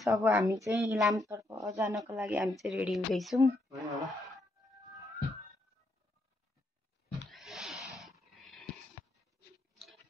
Guys अब हामी चाहिँ इलामतर्फ जानको लागि हामी चाहिँ रेडी हुँदैछौँ।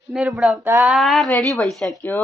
मेरो बुढा उता रेडी भइसक्यो।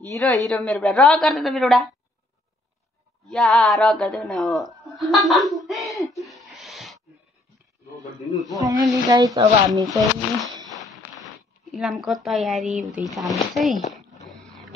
हिरो हिरो मेरो बुढा र गर्दै त मेरो बुढा या र गर्दै न हो। फाइनली गाइस अब हामी चाहिँ इलामको तयारी हुँदैछ। हाम्रो चाहिँ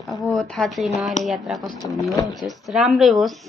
अब थाहा छैन अहिले यात्रा कस्तो हुने हो, जस राम्रै होस्।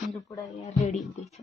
मेरो बुढा यहाँ रेडी हुँदैछ।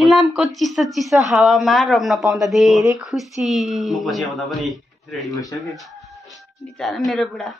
इलामको चिसो चिसो हावामा रम्न पाउँदा धेरै खुसी। बिचारा मेरो बुढा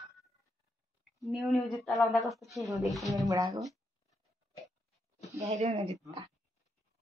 न्यू न्यू जुत्ता लाउँदा कस्तो फिल हुँदैछ मेरो बुढाको। देखाइदेऊ न जुत्ता।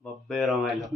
बब्बे रमाइलो।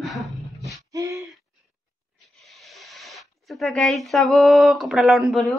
सो त गाइस अब कपडा लाउनु पर्यो।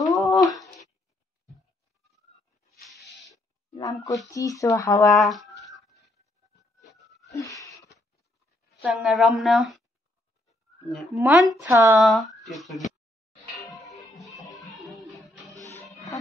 इलामको चिसो हावा सँग रम्न मन छ।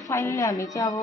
फाइनली हामी चाहिँ अब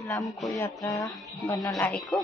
इलामको यात्रा गर्न लागेको।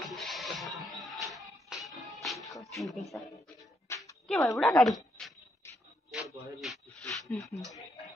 के भयो बुढा गाडी?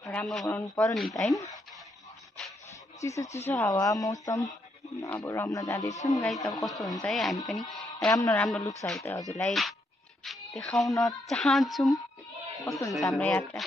राम्रो बनाउनु पर्यो नि त हैन। चिसो चिसो हावा मौसम अब रम्न जाँदैछौँ गाइस। अब कस्तो हुन्छ है, हामी पनि राम्रो राम्रो लुक्सहरू त हजुरलाई देखाउन चाहन्छौँ। कस्तो हुन्छ हाम्रो यात्रा।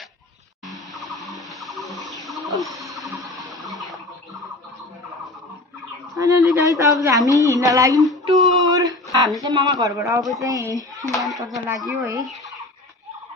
फाइनली गाइस अब हामी हिँड्न लाग्यौँ टुर। हामी चाहिँ मामा घरबाट अब चाहिँ इलामतर्फ लाग्यो है।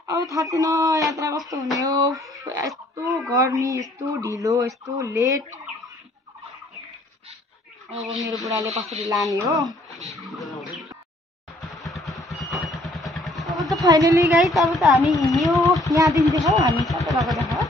अब थाहा छैन यात्रा कस्तो हुने हो। यस्तो गर्मी, यस्तो ढिलो, यस्तो लेट। अब मेरो बुढाले कसरी लाने हो। अब त फाइनली गाइस अब त हामी हिँड्यो। यहाँदेखि देखाऊ, हामी सबै गएको देखाऊ।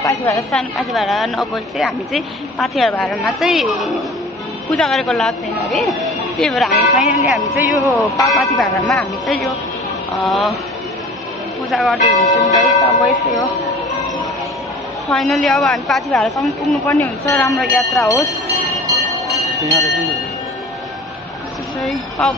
पाथी भाडा सानो पाथी भाडा नगोल चाहिँ हामी चाहिँ पाथी भाडामा चाहिँ पूजा गरेको लाग्दैन अरे। त्यही भएर हामी फाइनली हामी चाहिँ यो पाथी भाडामा हामी चाहिँ यो पूजा गर्दै हुन्छौँ गाइस। अब यस्तै हो फाइनली अब हामी पाथी भाडासम्म पुग्नुपर्ने हुन्छ। राम्रो यात्रा होस्।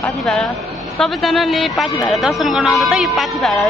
पाथी भाडा सबैजनाले पाथी भाडा दर्शन गर्न आउँदा त यो पाथी भाडा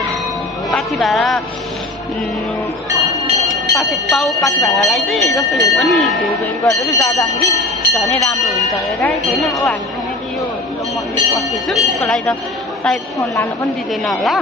पाथी भाडालाई चाहिँ जसरी पनि धुपहरू गरेर जाँदाखेरि झनै राम्रो हुन्छ अरे गाइस होइन। अब हामी फाइनली यो मन्दिर पस्दैछौँ। त्यसको लागि त सायद फोन लानु पनि दिँदैन होला।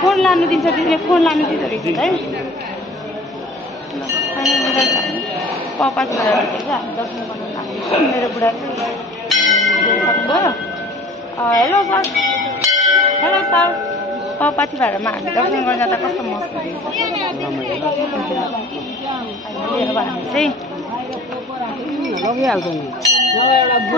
फोन लानु दिन्छ दिने, फोन लानु दिँदो रहेछ है। फाइनली गाइस हामी पाथी भाडाबाट चाहिँ हामी दर्शन गर्न लाग्दैछौँ। मेरो बुढा चाहिँ सक्नुभयो। Hello sir, hello sir. पाथी भाडामा हामी दर्शन गर्न जाँदा कस्तो मस्त रहेछ। अब हामी चाहिँ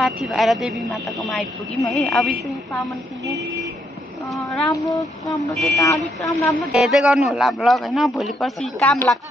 पाथी भएर देवी माताकोमा आइपुग्यौँ है। अब चाहिँ सामान किन्ने राम्रो राम्रो चाहिँ कहाँ अलिक राम्रो हेर्दै गर्नु होला ब्लग होइन। भोलि पर्सि काम लाग्छ।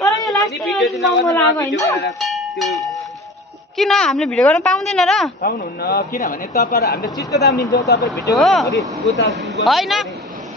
तर यो लास्ट महँगो लाग्यो होइन। किन हामीले भिडियो गर्न पाउँदैन र? पाउनुहुन्न किनभने तपाईहरु हामीले चिजको दाम लिन्छौँ। तपाईहरु भिडियो होइन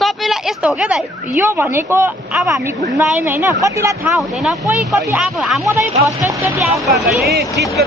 सबैलाई यस्तो हो क्या दाइ यो भनेको अब हामी घुम्न आयौँ होइन कतिलाई थाहा हुँदैन कोही कति आएको म त यो फर्स्टचोटि आएको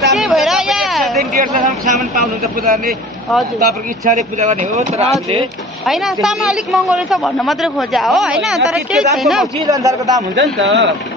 त्यही भएर यहाँ सामान पाउनुहुन्छ पूजाले हजुर तपाईँको इच्छाले पूजा गर्ने हो तर हामीले होइन सामान अलिक महँगो रहेछ भन्नु मात्रै खोजा हो होइन तर केही छैन चिज अनुसारको दाम हुन्छ नि त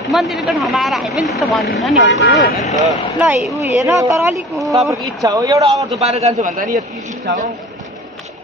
मन्दिरको ठाउँमा आएर हामी पनि त्यस्तो भन्दिनँ नि हजुर ल ऊ हेर तर अलिक तपाईँको इच्छा हो एउटा अगर त बाहिर जान्छु भन्दा नि यति इच्छा हो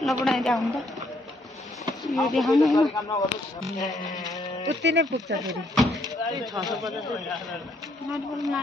ल बनाइदिया हुन्छ यो देखाउनु उति नै पुग्छ फेरि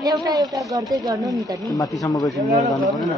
एउटा एउटा गर्दै गर्नु नि त नि माथिसम्मको चाहिँ लिएर जानु पर्दैन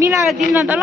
मिलाएर दिनु न त ल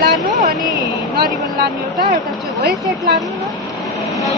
लानु अनि नरिवल लानु एउटा एउटा है सेट लानु न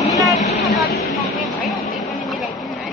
मिलाएर दिनु न अलिक महँगै भयो त्यही पनि मिलाइदिनु न है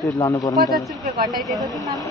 त्यो लानु पर्ने 50 रुपियाँ घटाइदिएको थियो लानु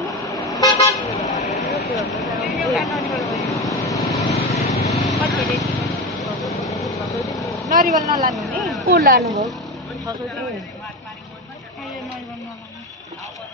नरिवल नलानु नि को लानु भयो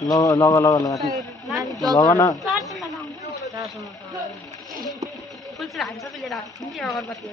लगा लगा लगा लगा न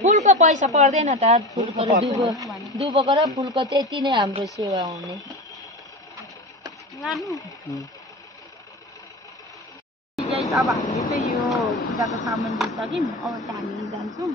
फुलको पैसा पर्दैन त फुलको र दुबोको र फुलको त्यति नै हाम्रो सेवा हुने अब हामीले चाहिँ यो पूजाको सामान लिइसक्यौँ अब चाहिँ हामी जान्छौँ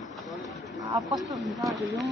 अब कस्तो हुन्छ हेरौँ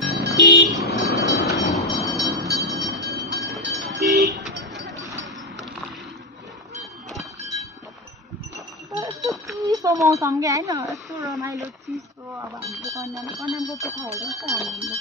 चिसो मौसम क्या होइन यस्तो रमाइलो चिसो अब हामीले कन्यामको पिठाहरू जस्तो हाम्रो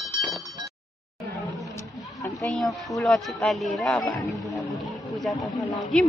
अन्त यो फुल अक्षता लिएर अब हामी बुढाबुढी पूजातर्फ लाग्यौँ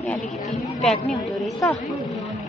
यहाँ अलिकति प्याक नै हुँदो रहेछ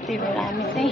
त्यही भएर हामी चाहिँ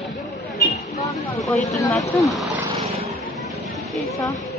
वेटिङमा छौँ त्यही छ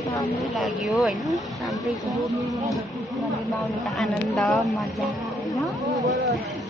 राम्रै लाग्यो होइन राम्रै छ मन्दिरमा आउनु त आनन्द मजा होइन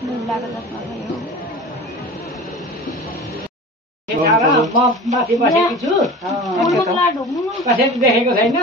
बुढाको जसमा भयो माथि बसेको छु कसैले देखेको छैन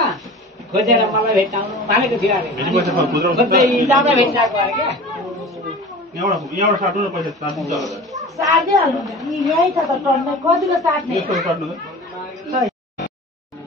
खोजेर मलाई भेट्टाउनु भनेको थियो अरे खोज्दै जाँदा भेट्टाएको अरे क्या यहाँबाट साट्नु न पैसा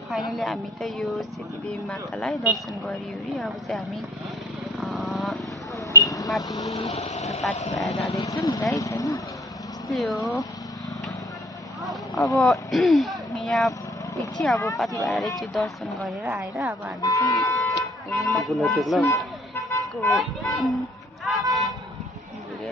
फाइनली हामी त यो सेतीदेवी मातालाई दर्शन गरिवरी अब चाहिँ हामी माथि पाथी भएर जाँदैछौँ गाइस होइन त्यस्तै हो अब यहाँ एकछिन अब पाथी भएर एकछिन दर्शन गरेर आएर अब हामी चाहिँ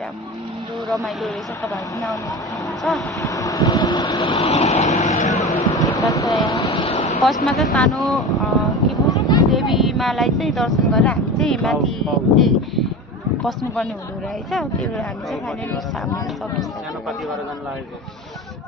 राम्रो रमाइलो रहेछ तपाईँहरू पनि आउनु सक्नुहुन्छ फर्स्टमा चाहिँ सानो के भन्छ देवीमालाई चाहिँ दर्शन गरेर हामी चाहिँ माथि चाहिँ बस्नुपर्ने हुँदो रहेछ त्यही भएर हामी चाहिँ फाइनली सामने सकिसक्यौँ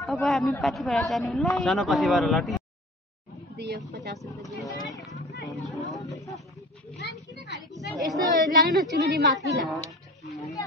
अब हामी पाथी भएर जानु ल यसो लानु न चुनरी माथि ला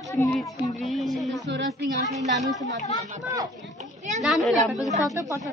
चिम्री सोह्र सिंह लानु छ माथि लानु तपाईँको सक्दो पर्छ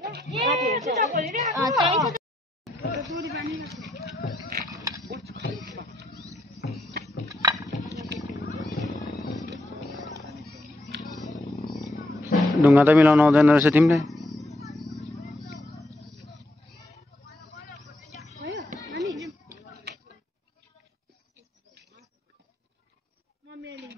चाहिन्छ ढुङ्गा त मिलाउनु आउँदैन रहेछ तिमीले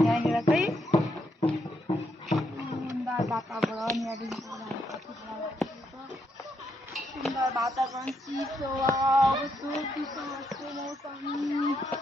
यहाँनिर चाहिँ सुन्दर वातावरण सुन्दर वातावरण चिसो चिसो मौसम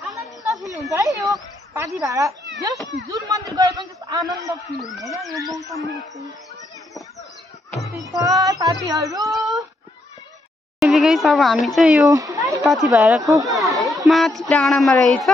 आनन्द फिल हुन्छ है यो पाथी भाडा जस जुन मन्दिर गए पनि त्यस्तो आनन्द फिल हुने क्या यो मौसमले त्यस्तै छ साथीहरू अब हामी चाहिँ यो पाथी भाडाको माथि डाँडामा रहेछ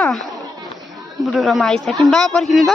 बुढोमा आइसक्यौँ बा पर्खिनु त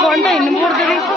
घन्टा हिँड्नु पर्दो रहेछ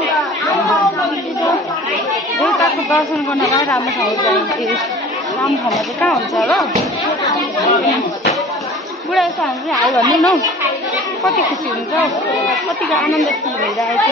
देउताको दर्शन गर्न पनि राम्रो ठाउँ राम्रो ठाउँमा चाहिँ कहाँ हुन्छ होला बुढा यस्तो हामी चाहिँ हाल भन्नु न हौ कति खुसी हुन्छ हौ कतिको आनन्द फिल भइरहेको छ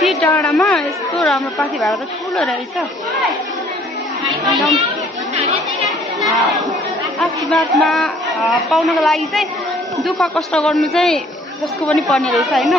ती डाँडामा यस्तो राम्रो पाथी भाडा त ठुलो रहेछ। एकदम आशीर्वादमा पाउनको लागि चाहिँ दुःख कष्ट गर्नु चाहिँ जसको पनि पर्ने रहेछ होइन।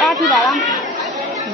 पाथी भाडा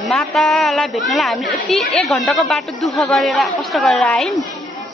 मातालाई भेट्नलाई हामीले यति 1 घन्टाको बाटो दुःख गरेर कष्ट गरेर आयौँ।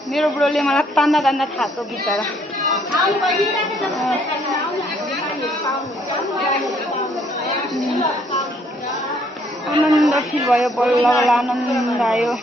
मेरो बुढोले मलाई तान्दा तान्दा थाक्यो बिचरा। आनन्द फिल भयो, बल्ल बल्ल आनन्द आयो,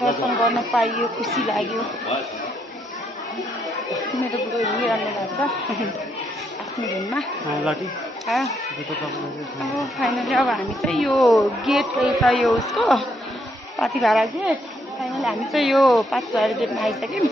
दर्शन गर्न पाइयो, खुसी लाग्यो। मेरो बुढो हिँडिरहनु भएको छ आफ्नो धुनमा। अब फाइनली अब हामी चाहिँ यो गेट रहेछ यो उसको पाथिभाडा गेट। फाइनली हामी चाहिँ यो पाथिभाडा गेटमा आइसक्यौँ।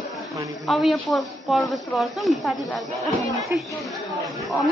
अब यहाँ प्रवेश गर्छौँ पाथिभाडा गएर भनेपछि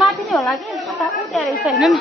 माथि नै होला कि कता उता रहेछ होइन।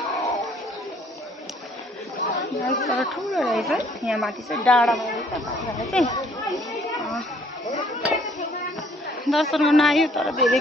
तर ठुलो रहेछ यहाँ माथि चाहिँ डाँडामा रहेछ पाथिभाडा चाहिँ। दर्शन गर्न आयो तर धेरै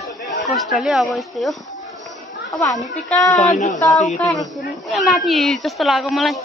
कष्टले अब यस्तै हो। अब हामी चाहिँ कहाँ जुत्ता कहाँ राख्छौँ यहाँ माथि जस्तो लाग्यो मलाई।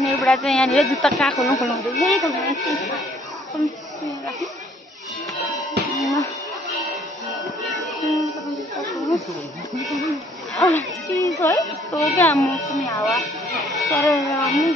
मेरो बुढा चाहिँ यहाँनिर जुत्ता कहाँ खोल्नु हुँदैन। यही खोल्नु चिसो है यस्तो क्या मौसमी हावा सरेर आउने।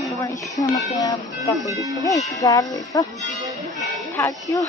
मेरो बुढा स्कुलमा त्यहाँ जुत्ता खोल्दैछ क्या गाह्रो रहेछ। थाक्यो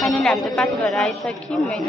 फाइनली हामी त पाथिभाडा आइसक्यौँ होइन।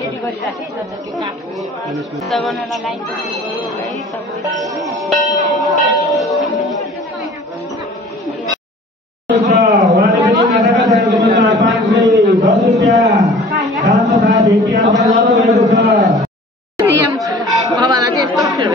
रेडी गरिराखेको छ त्यो काठ गर्नलाई लाइन बस्नुभयो है सबै।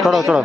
चढाउ चढाउ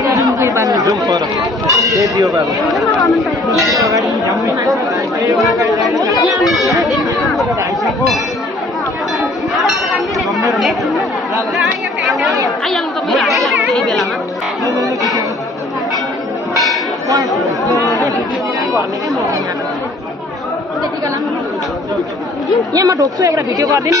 यहाँमा ढोक्छु एउटा भिडियो गरिदिनु।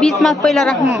20 मा पहिला राख्नु।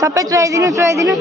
सबै चुहाइदिनु चुहाइदिनु।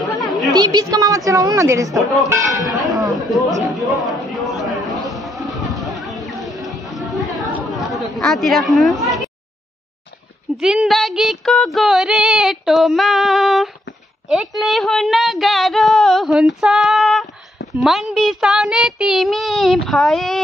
ती 20 को मामा चलाउनु न धेरै जस्तो। आती राख्नु। जिन्दगीको गोरेटोमा एक्लै हुन गाह्रो हुन्छ, मन बिसाउने तिमी भए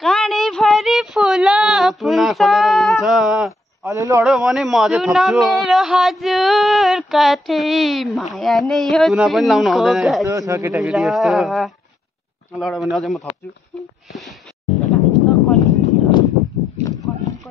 काँडैभरि फुल फुल्छ। मेरो हजुर काठै माया नै हो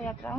यात्रा।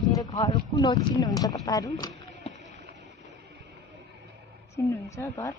मेरो घर कुन हो चिन्नुहुन्छ तपाईँहरू? चिन्नुहुन्छ घर?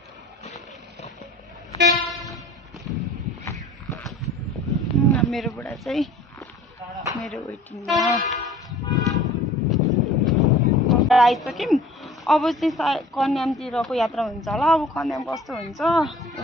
मेरो बुढा चाहिँ मेरो वेटिङमा आइसक्यौँ। अब चाहिँ कन्यामतिरको यात्रा हुन्छ होला। अब कन्याम कस्तो हुन्छ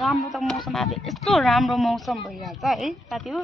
राम्रो त मौसम आज यस्तो राम्रो मौसम भइरहेछ है साथीहरू।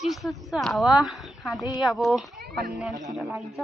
चिसो चिसो हावा खाँदै अब कन्यामतिर लागिन्छ।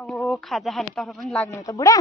अब खाजा खाने तर्फ पनि लाग्ने हो त बुढा।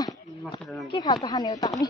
के खाजा खाने हो त हामी?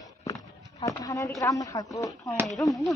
खाजा खाने अलिक राम्रो खालको ठाउँ हेरौँ होइन।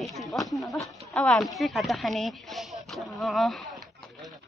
एकछिन बस्नु न ल। अब हामी चाहिँ खाजा खाने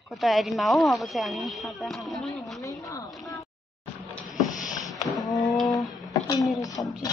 को तयारीमा हो। अब चाहिँ हामी खाजा खाने मेरो सब्जी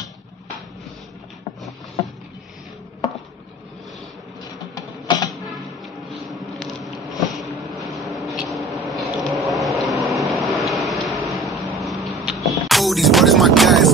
What is my guy?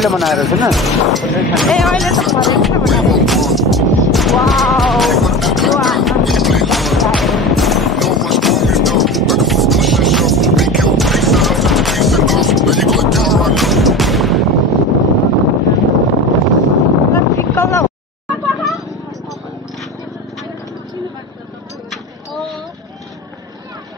मम्मीले बनाएर छैन ए अहिले त फरेको छ बनाएको वाउ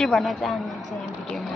के भन्न चाहनुहुन्छ यहाँ भिडियोमा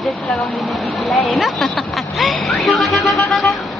ड्रेस लगाउने दिदीलाई होइन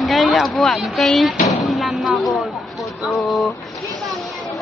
गाई अब हामी चाहिँ इलाममा अब फोटो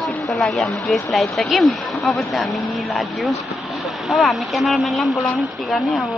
सुटको लागि हामी ड्रेस लगाइसक्यौँ अब चाहिँ हामी लाग्यो अब हामी क्यामेराम्यानलाई पनि बोलाउनु के गर्ने अब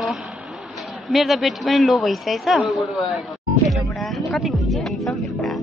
मेरो त बेटी पनि लो भइसकेछ मेरो बुढा कति खुसी हुन्छ मेरो बुढा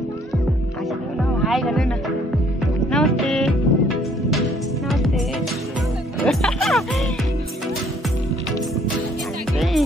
हाँसिदिनु न हाई गर्नु न नमस्ते नमस्ते हामी चाहिँ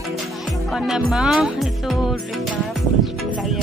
कन्याममा यसो ड्रेसमा फोटोसुटको लागि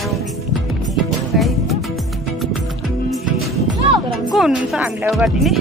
को हुनुहुन्छ हामीलाई उ गरिदिने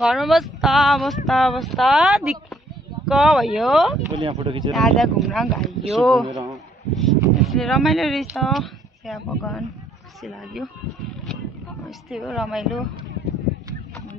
घरमा बस्दा बस्दा बस्दा दिक्क भयो आज घुम्न गयो यसले रमाइलो रहेछ चिया बगान खुसी लाग्यो यस्तै हो रमाइलो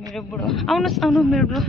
मेरो बुढो आउनुहोस् आउनु मेरो बुढो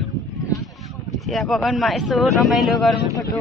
चिया बगानमा यसो रमाइलो गरौँ फोटो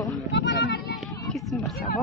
खिच्नुपर्छ अब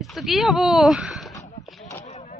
यस्तो कि अब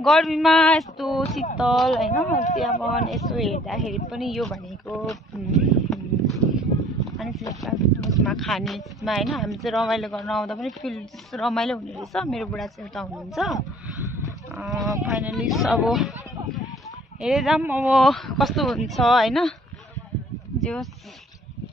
गर्मीमा यस्तो शीतल होइन चिया बगान यसो हेर्दाखेरि पनि यो भनेको मानिसले उसमा खाने चिजमा होइन हामी चाहिँ रमाइलो गर्न आउँदा पनि फिल रमाइलो हुने रहेछ मेरो बुढा चाहिँ उता हुनुहुन्छ फाइनली अब हेरेर पनि अब कस्तो हुन्छ होइन जे होस्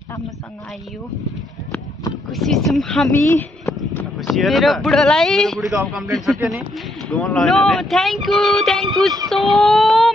राम्रोसँग आइयो खुसी छौँ हामी मेरो बुढोलाई no thank you so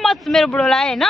much मेरो बुढोलाई होइन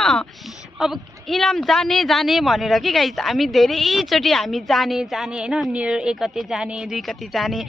अब इलाम जाने भनेर के गाइस हामी धेरैचोटि हामी जाने होइन नियर 1 गते जाने 2 गते जाने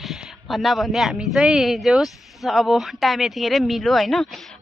भन्दै हामी चाहिँ जे होस् अब टाइम यतिखेरै मिल्यो होइन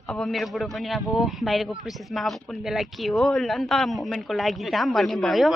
अब मेरो बुढो पनि अब बाहिरको प्रोसेसमा अब कुन बेला के हो ल नि त मोमेन्टको लागि जाम भन्ने भयो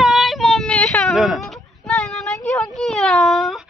नाइ मम्मी नाइ के हो किरा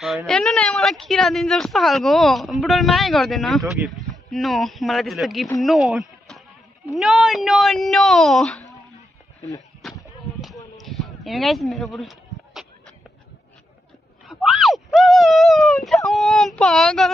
हेर्नु न मलाई किरा दिन्छ जस्तो खालको बुढोले माया गर्दैन नो मलाई त्यस्तो गिफ्ट नो हेर्नु गाइस मेरो बुढो पागल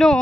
नो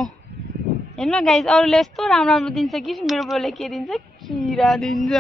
हेर्नु गाइस अरूले यस्तो राम्रो दिन्छ गिफ्ट मेरो बुढोले के दिन्छ किरा दिन्छ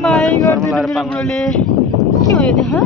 माई गर्दैन मेरो बुढोले के हो यो देखा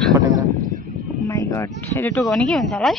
माई गड रेटो गर्ने के हुन्छ होला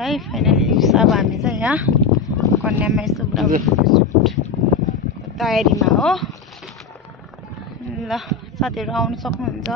है फाइनली अब हामी चाहिँ यहाँ कन्यामा यस्तो तयारीमा हो ल साथीहरू आउनु सक्नुहुन्छ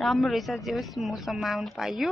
राम्रो रहेछ जे होस् मौसममा आउनु पाइयो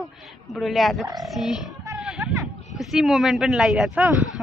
बुढोले आज खुसी मोमेन्ट पनि लागिरहेछ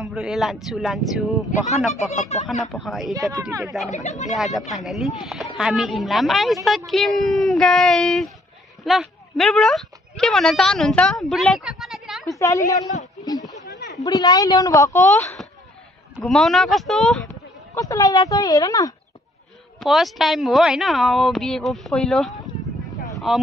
बुढोले लान्छु पख न पख 1 गते 2 गते जानु भन्दै आज फाइनली हामी इलाम आइसक्यौँ गाइस ल मेरो बुढो के भन्न चाहनुहुन्छ बुढीलाई खुसियाली ल्याउनु बुढीलाई ल्याउनु भएको घुमाउन कस्तो लागिरहेछ हेर न फर्स्ट टाइम हो होइन अब बिहेको पहिलो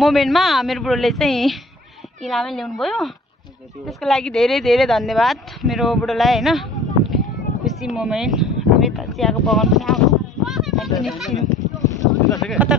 मोमेन्टमा मेरो बुढोले चाहिँ इलामै ल्याउनु भयो त्यसको लागि धेरै धन्यवाद मेरो बुढोलाई होइन खुसी मोमेन्ट अब यता चियाको बगान पनि आउनु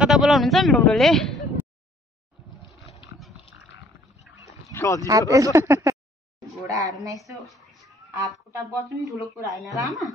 कता बोलाउनुहुन्छ मेरो बुढोले बुढाहरूमा यसो हात खुट्टा बस्नु नि ठुलो कुरा होइन र आमा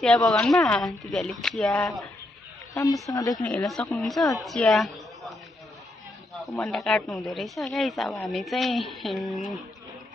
चिया बगानमा दिदीहरूले चिया राम्रोसँग देख्न हेर्न सक्नुहुन्छ चियाको मन्डा काट्नु हुँदो रहेछ गाइस अब हामी चाहिँ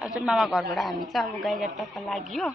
हजुर मामा घरबाट हामी चाहिँ अब गाईघाटतर्फ लाग्यो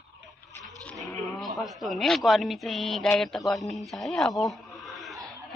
कस्तो हुने हो गर्मी चाहिँ गाईहरू त गर्मी छ है अब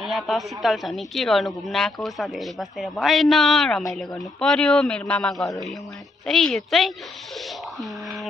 यहाँ त शीतल छ नि के गर्नु घुम्न आएको सधैँहरू बसेर भएन रमाइलो गर्नु पर्यो मेरो मामा घर हो यो उहाँ चाहिँ यो चाहिँ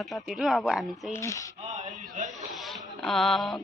साथीहरू अब हामी चाहिँ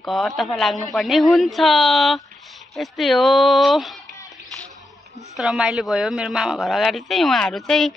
घरतर्फ लाग्नुपर्ने हुन्छ यस्तै हो यस्तो रमाइलो भयो मेरो मामा घर अगाडि चाहिँ उहाँहरू चाहिँ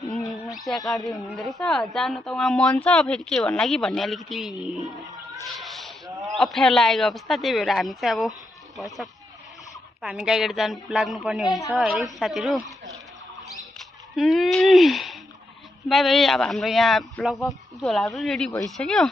चिया काट्दै हुनुहुँदो रहेछ जानु त उहाँ मन छ फेरि के भन्ला कि भन्ने अलिकति अप्ठ्यारो लागेको अवस्था त्यही भएर हामी चाहिँ अब भइसक्यो हामी गाईगाडी जानु लाग्नुपर्ने हुन्छ है साथीहरू बाई बाई अब हाम्रो यहाँ लगभग झोलाहरू रेडी भइसक्यो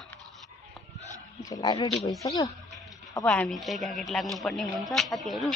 अब हामी चाहिँ गाईगाडी लाग्नुपर्ने हुन्छ साथीहरू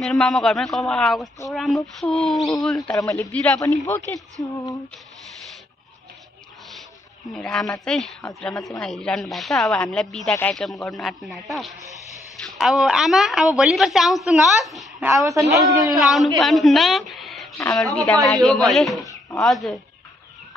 मेरो मामा घरमै कहाँ कस्तो राम्रो फुल तर मैले बिरा पनि बोकेको छु मेरो आमा चाहिँ हजुरआमा चाहिँ उहाँ हेरिरहनु भएको छ अब हामीलाई बिदा कार्यक्रम गर्नु आँट्नु भएको छ अब आमा अब भोलि पर्सि आउँछु अब सन्ध्या आउनु पर्दैन आमा बिदा माग्यो मैले हजुर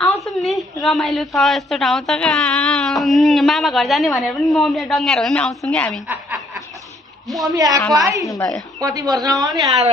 आउँछौँ नि रमाइलो छ यस्तो ठाउँ त कहाँ मामा घर जाने भनेर पनि मम्मीलाई डङ्गाएर भए पनि आउँछौँ कि हामी मम्मी आएको है कति वर्ष नि आएर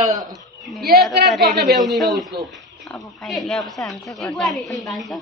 अब फाइनली अब चाहिँ हामी चाहिँ घर जान्छ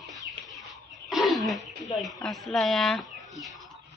असला यहाँ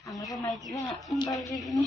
हाम्रो त माइतीमा बल्दी दिने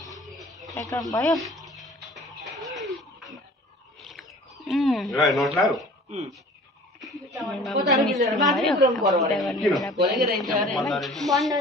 कार्यक्रम भयो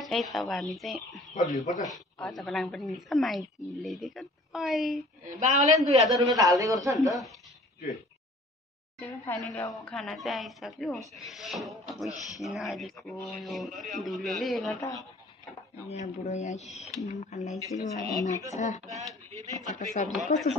त्यही त अब हामी चाहिँ घरतर्फ लाग्नु पनि मिल्छ माइती ल्याइदिएको बाबाले नि 2000 रुपियाँ त हाल्दै गर्छ नि त फाइनली अब खाना चाहिँ आइसक्यो अब अहिलेको यो भिडियोले गर्दा यहाँ बुढो यहाँ खाना आइसक्यो माछाको सब्जी कस्तो छ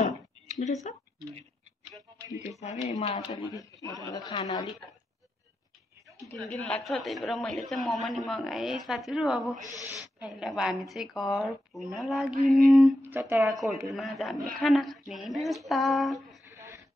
मिठो छ मिठो छ अरे मलाई त अलिक खाना अलिक दिन लाग्छ त्यही भएर मैले चाहिँ मोमो नि मगाएँ साथीहरू अब फाइनली अब हामी चाहिँ घर पुग्न लाग्यौँ चतराको होटलमा आज हामीले खाना खाने व्यवस्था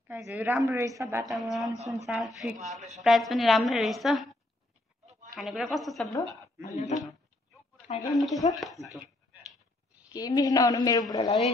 प्राइसहरू राम्रो रहेछ वातावरण संसार फिट प्राइस पनि राम्रै रहेछ खानेकुरा कस्तो छ ब्रो खानेकुरा मिठो छ केही मिठो नहुनु मेरो बुढालाई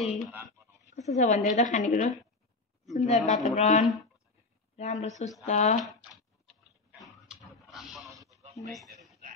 कस्तो छ भन्दै त खानेकुरा सुन्दर वातावरण राम्रो सुस्त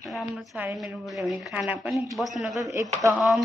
राम्रो छ अरे मेरो बुढाले भनेको खाना पनि बस्नु त एकदम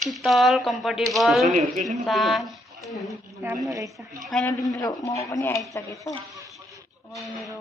शीतल कम्फर्टेबल राम्रो रहेछ फाइनली मेरो मोमो पनि आइसकेछ अब मेरो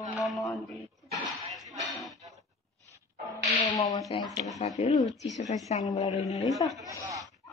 मोमो चाहिँ आइसक्यो साथीहरू चिसो चाहिँ सानोबाट रहेन रहेछ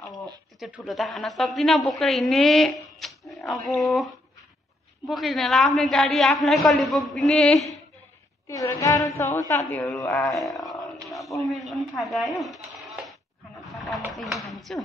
अब त्यो ठुलो त खान सक्दिनँ बोकेर हिँड्ने अब बोकेर हिँड्नेलाई आफ्नै गाडी आफूलाई कसले बोकिदिने त्यही भएर गाह्रो छ हो साथीहरू अब मेरो पनि खाजा आयो खाना सादा म चाहिँ यो खान्छु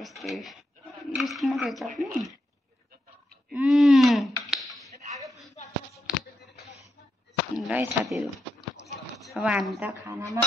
यस्तै यस्तो मात्रै चट्नी ल साथीहरू अब हामी त खानामा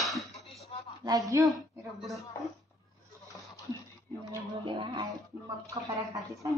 लाग्यो मेरो बुढोले आयो मक्क पारेर खाँदैछ नि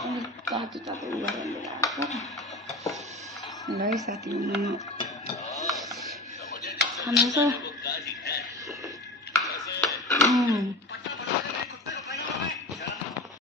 अलिक तातो तातो उयो गरेर आएको ल साथीहरू खानु छ